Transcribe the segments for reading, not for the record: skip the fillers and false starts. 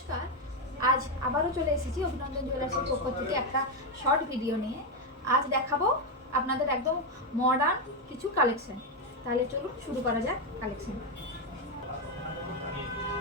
নমস্কার। আজ আবারও চলে এসেছি অভিনন্দন জুয়েলার্সের পক্ষ থেকে একটা শর্ট ভিডিও নিয়ে। আজ দেখাবো আপনাদের একদম মডার্ন কিছু কালেকশন। তাহলে চলুন শুরু করা যাক কালেকশন।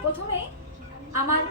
প্রথমেই আমার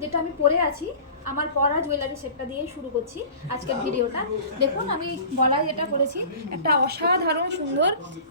যেটা আমি পরে আছি, আমার পরা জুয়েলারি সেটটা দিয়ে শুরু করছি আজকের ভিডিওটা। দেখুন আমি গলায় যেটা করেছি, একটা অসাধারণ সুন্দর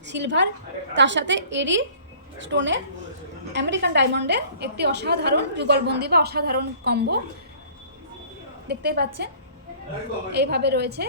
সিলভার, তার সাথে এরি স্টোনের আমেরিকান ডায়মন্ডের একটি অসাধারণ যুগলবন্দি বা অসাধারণ কম্বো দেখতেই পাচ্ছেন। এইভাবে রয়েছে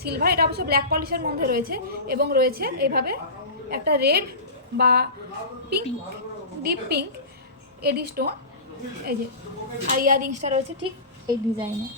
সিলভার, এটা অবশ্য ব্ল্যাক পলিশের মধ্যে রয়েছে, এবং রয়েছে এইভাবে একটা রেড বা পিঙ্ক, ডিপ পিঙ্ক এডি স্টোন, এই যে, আর ইয়াররিংসটা রয়েছে ঠিক এই ডিজাইনে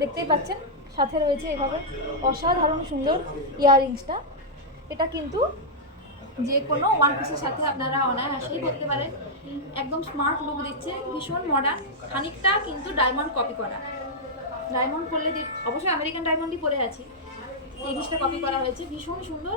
দেখতেই পাচ্ছেন। সাথে রয়েছে এইভাবে অসাধারণ সুন্দর ইয়াররিংসটা। এটা কিন্তু যে কোনো ওয়ান পিসের সাথে আপনারা অনায়াসেই করতে পারেন। একদম স্মার্ট লুক দিচ্ছে, ভীষণ মডার্ন, খানিকটা কিন্তু ডায়মন্ড কপি করা। ডায়মন্ড করলে অবশ্যই আমেরিকান ডায়মন্ডই পরে আছি, এই জিনিসটা কপি করা হয়েছে, ভীষণ সুন্দর।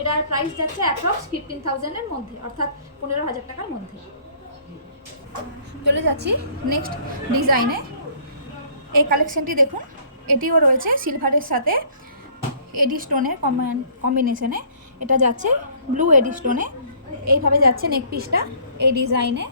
এটার প্রাইস যাচ্ছে অ্যাপ্রক্স 15,000-এর মধ্যে, অর্থাৎ 15,000 টাকার মধ্যে। চলে যাচ্ছি নেক্সট ডিজাইনে। এই কালেকশনটি দেখুন, এটিও রয়েছে সিলভারের সাথে এডি স্টোনের কম্বিনেশনে। এটা যাচ্ছে ব্লু এডি স্টোনে, এইভাবে যাচ্ছে নেক পিসটা এই ডিজাইনে,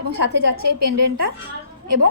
এবং সাথে যাচ্ছে এই পেন্ডেন্টটা, এবং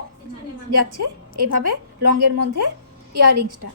যাচ্ছে এইভাবে লংয়ের মধ্যে ইয়াররিংসটা।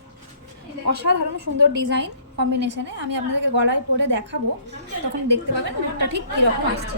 অসাধারণ সুন্দর ডিজাইন কম্বিনেশনে। আমি আপনাদেরকে গলায় পরে দেখাবো, তখন দেখতে পাবেন লুকটা ঠিক কীরকম আসছে।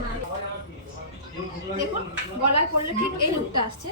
দেখুন গলায় পরলে ঠিক এই লুকটা আসছে।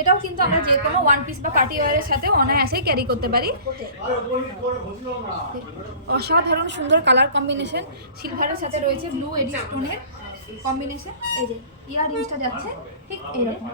এটাও কিন্তু আমরা যে কোনো ওয়ান পিস বা পার্টি ওয়্যারের সাথে অনায়াসেই ক্যারি করতে পারি। অসাধারণ সুন্দর কালার কম্বিনেশন, সিলভারের সাথে রয়েছে ব্লু এডি স্টোনের কম্বিনেশন। এই যে ইয়াররিংসটা যাচ্ছে ঠিক এইরকম,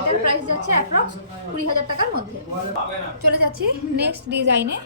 এটার প্রাইস যাচ্ছে অ্যাপ্রক্স 20,000 টাকার মধ্যে। চলে যাচ্ছি নেক্সট ডিজাইনে।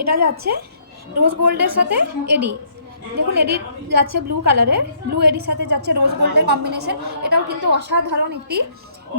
এটা যাচ্ছে রোজ গোল্ডের সাথে এডি। দেখুন এডি যাচ্ছে ব্লু কালারের, ব্লু এডির সাথে যাচ্ছে রোজ গোল্ডের কম্বিনেশন। এটাও কিন্তু অসাধারণ একটি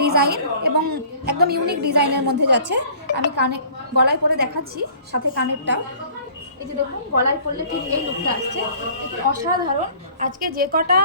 ডিজাইন এবং একদম ইউনিক ডিজাইনের মধ্যে যাচ্ছে। আমি গলায় পরে দেখাচ্ছি, সাথে কানেরটাও। এই যে দেখুন গলায় পরলে ঠিক এই লুকটা আসছে, অসাধারণ। আজকে যে কটা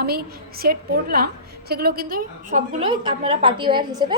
আমি সেট পরলাম সেগুলো কিন্তু সবগুলোই আপনারা পার্টি ওয়্যার হিসেবে,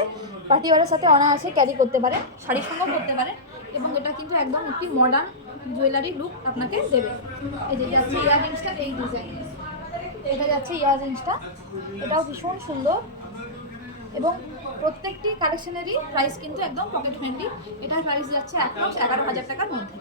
পার্টি ওয়্যারের সাথে অনায়াসে ক্যারি করতে পারেন, শাড়ির সঙ্গেও করতে পারেন, এবং এটা কিন্তু একদম একটি মডার্ন জুয়েলারি লুক আপনাকে দেবে। এই যে যাচ্ছে ইয়াররিংসটা এই ডিজাইন, এটা যাচ্ছে ইয়াররিংসটা, এটাও ভীষণ সুন্দর, এবং প্রত্যেকটি কালেকশনেরই প্রাইস কিন্তু একদম পকেট ফ্রেন্ডলি। এটার প্রাইস যাচ্ছে অ্যাপ্রক্স 11,000 টাকার মধ্যে।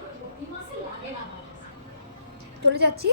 চলে যাচ্ছি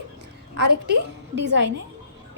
আরেকটি ডিজাইনে।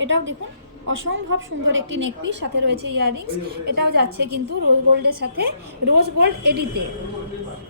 এটাও দেখুন অসম্ভব সুন্দর একটি নেকপিস, সাথে রয়েছে ইয়াররিংস। এটাও যাচ্ছে কিন্তু রোজ গোল্ডের সাথে, রোজ গোল্ড এডিতে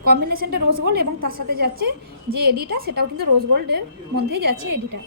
কম্বিনেশনটা রোজ গোল্ড, এবং তার সাথে যাচ্ছে যে এডিটা সেটাও কিন্তু রোজ গোল্ডের মধ্যেই যাচ্ছে এডিটা।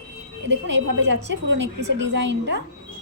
দেখুন এইভাবে যাচ্ছে পুরো নেকপিসের ডিজাইনটা,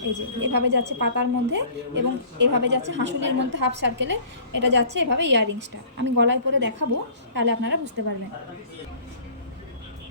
এই যে এভাবে যাচ্ছে পাতার মধ্যে, এবং এভাবে যাচ্ছে হাঁসুলির মধ্যে হাফ সার্কেলে। এটা যাচ্ছে এভাবে ইয়াররিংসটা। আমি গলায় পরে দেখাবো, তাহলে আপনারা বুঝতে পারবেন।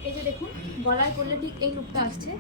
এই যে দেখুন গলায় পরলে ঠিক এই লুকটা আসছে।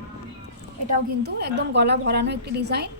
এটাও কিন্তু একদম গলা ভরানো একটি ডিজাইন,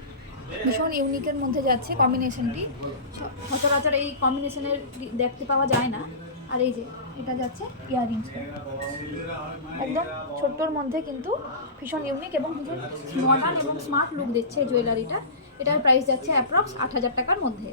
ভীষণ ইউনিকের মধ্যে যাচ্ছে কম্বিনেশনটি। সচরাচর এই কম্বিনেশনের দেখতে পাওয়া যায় না। আর এই যে এটা যাচ্ছে ইয়াররিংসটা, একদম ছোট্টর মধ্যে কিন্তু ভীষণ ইউনিক এবং ভীষণ মডার্ন এবং স্মার্ট লুক দিচ্ছে এই জুয়েলারিটা। এটার প্রাইস যাচ্ছে অ্যাপ্রক্স 8,000 টাকার মধ্যে।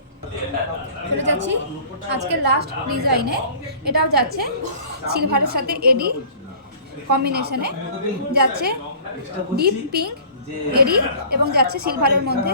চলে যাচ্ছি আজকের লাস্ট ডিজাইনে। এটাও যাচ্ছে সিলভারের সাথে এডি কম্বিনেশনে, যাচ্ছে ডিপ পিঙ্ক এডি, এবং যাচ্ছে সিলভারের মধ্যে।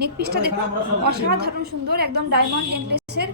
নেকপিসটা দেখুন অসাধারণ সুন্দর, একদম ডায়মন্ড নেকলেসের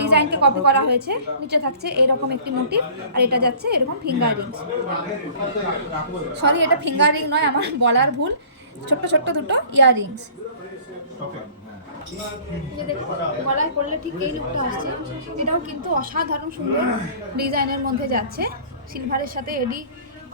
ডিজাইনকে কপি করা হয়েছে। নিচে থাকছে এরকম একটি মোটিভ, আর এটা যাচ্ছে এরকম ফিঙ্গার রিংস। সরি, এটা ফিঙ্গার রিং নয়, আমার বলার ভুল, ছোট্ট ছোট্ট দুটো ইয়াররিংস। গলায় পরলে ঠিক এই লুকটা আসছে। এটাও কিন্তু অসাধারণ সুন্দর ডিজাইনের মধ্যে যাচ্ছে, সিলভারের সাথে এডি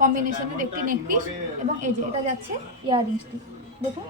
কম্বিনেশনের একটি নেকপিস, এবং এই যে এটা যাচ্ছে ইয়াররিংসটি দেখুন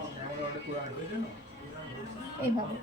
এইভাবে।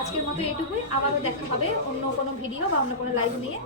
আজকের মতো এইটুকুই, আবারও দেখা হবে অন্য কোনো ভিডিও বা অন্য কোনো লাইভ নিয়ে।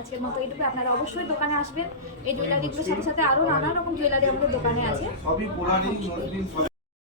আজকের মতো এইটুকুই। আপনারা অবশ্যই দোকানে আসবেন, এই জুয়েলারিগুলোর সাথে সাথে আরও নানা রকম জুয়েলারি আমাদের দোকানে আছে।